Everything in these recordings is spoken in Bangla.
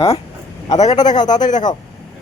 হ্যাঁ, আধার কার্ডটা দেখাও, তাড়াতাড়ি দেখাও।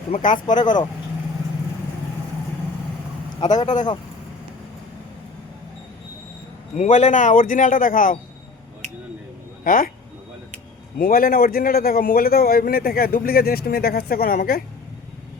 তুমি কাজ পরে করো, আধার কার্ডটা দেখাও। মোবাইলে না, অরিজিনালটা দেখাও। হ্যাঁ, মোবাইলে না, অরিজিনালটা দেখাও। মোবাইলে তো এমনি থেকে ডুপ্লিকেট জিনিস তুমি দেখাচ্ছ কেন আমাকে?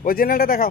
অরিজিনালটা দেখাও,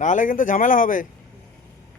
নাহলে কিন্তু ঝামেলা হবে।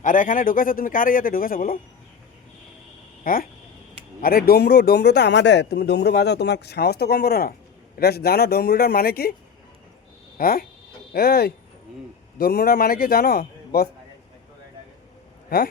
আর এখানে ঢুকেছো তুমি কার ইয়েতে ঢুকেছো বলো? হ্যাঁ, আরে ডমরু, ডমরু তো আমাদের। তুমি ডমরু বাজাও, তোমার সাহস তো কম বড় না। এটা জানো ডমরুটার মানে কি? হ্যাঁ, এই ডমরুটার মানে কি জানো বস? হ্যাঁ,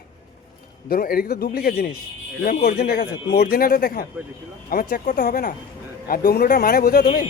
ধরুন এটা কিন্তু ডুপ্লিকেট জিনিস। তুমি আমাকে অরিজিনাল দেখাচ্ছ, তুমি অরিজিনালটা দেখাও। আমার চেক করতে হবে না। আর ডমরুটার মানে বোঝো তুমি?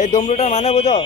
এই ডমরুটার মানে বোঝো?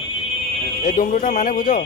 এই ডমরুটার মানে বুঝো?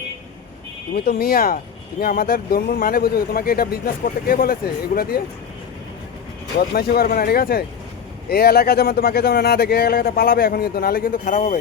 তুমি তো মিয়া, তুমি আমাদের ডমরুর মানে বুঝো? তোমাকে এটা বিজনেস করতে কে বলেছে এগুলো দিয়ে? বদমাইশি করবে না, ঠিক আছে? এই এলাকা যেমন তোমাকে যেমন না দেখে এই এলাকাতে পালাবে এখন, কিন্তু নাহলে কিন্তু খারাপ হবে,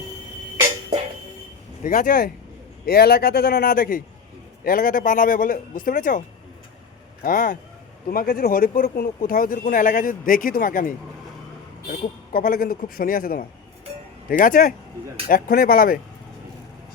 ঠিক আছে? এই এলাকাতে যেন না দেখি, এই এলাকাতে পালাবে বলে, বুঝতে পেরেছো? হ্যাঁ, তোমাকে যদি হরিপুর কোনো কোথাও যদি কোনো এলাকায় যদি দেখি তোমাকে আমি, তাহলে খুব কপালে কিন্তু খুব শনি আছে তোমার, ঠিক আছে? এক্ষুনি পালাবে।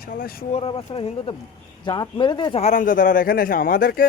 শালা শুয়োর বাচ্চারা হিন্দুতে জাত মেরে দিয়েছে হারামজাদার। আর এখানে এসে আমাদেরকে,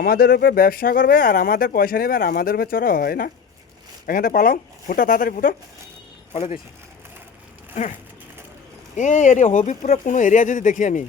আমাদের উপরে ব্যবসা করবে আর আমাদের পয়সা নেবে আর আমাদের উপরে চড়া হয় না। এখান থেকে পালাও, ফুটো তাড়াতাড়ি ফুটো, পালা দিয়েছি। এই এরিয়া হবিপুরে কোনো এরিয়া যদি দেখি আমি,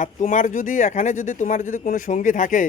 আর তোমার যদি এখানে যদি তোমার যদি কোনো সঙ্গী থাকে,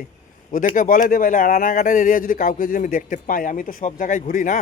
ওদেরকে বলে দেবে রানাঘাটের এরিয়া যদি কাউকে যদি আমি দেখতে পাই, আমি তো সব জায়গায় ঘুরি না,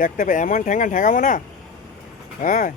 দেখতে পাই, এমন ঠেঙাবো না। হ্যাঁ,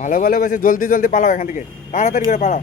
ভালো ভালো বেশি জলদি জলদি পালাও এখান থেকে, তাড়াতাড়ি করে পালাও।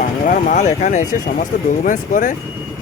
বাংলার মাল এখানে এসে সমস্ত ডকুমেন্টস করে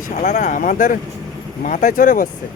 শালারা আমাদের মাথায় চড়ে বসছে।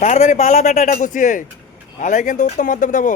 তাড়াতাড়ি পালা বেটা, এটা গুছিয়ে পালাই কিন্তু উত্তম মধ্যম দেবো।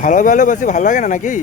ভালো ভালো বেশি ভালো লাগে না নাকি?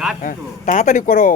হ্যাঁ, তাড়াতাড়ি করো।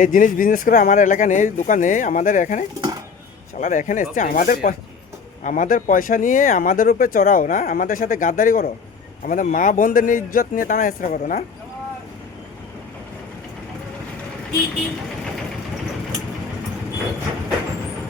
এই জিনিস বিজনেস করে আমার এলাকা নেই, দোকান নেই আমাদের এখানে। শালারা এখানে এসছে আমাদের পয়সা নিয়ে আমাদের উপরে চড়াও না, আমাদের সাথে গাদ্দারি করো, আমাদের মা বোনদের নিয়ে ইজ্জত নিয়ে টানা হেসরা করো না।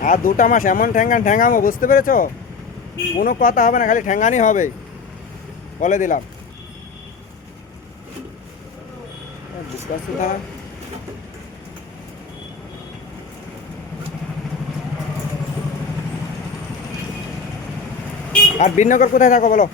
আর 2টা মাস এমন ঠ্যাঙ্গামো, বুঝতে পেরেছো? কোনো কথা হবে না, খালি ঠ্যাঙ্গানি হবে, বলে দিলাম। বুঝতে পারছি তারা। আর বিনগর কোথায় থাকো বলো?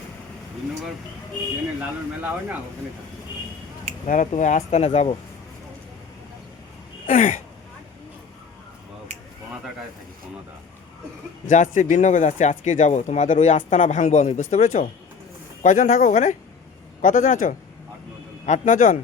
দাঁড়া, তুমি আস্তানা যাবো। যাচ্ছি বিনগর যাচ্ছি, আজকে যাব, তোমাদের ওই আস্তানা ভাঙবো আমি, বুঝতে পেরেছো? কয়জন থাকো ওখানে? কতজন আছো? 8-9 জন।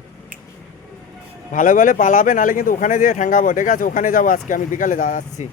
ভালো ভালো পালাবে, নাহলে কিন্তু ওখানে যেয়ে ঠ্যাঙ্গাবো, ঠিক আছে? ওখানে যাবো আজকে আমি, বিকালে যাচ্ছি।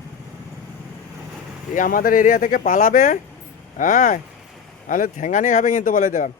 এই আমাদের এরিয়া থেকে পালাবে, হ্যাঁ, তাহলে ঠ্যাঙ্গানি খাবে কিন্তু, বলে দিলাম।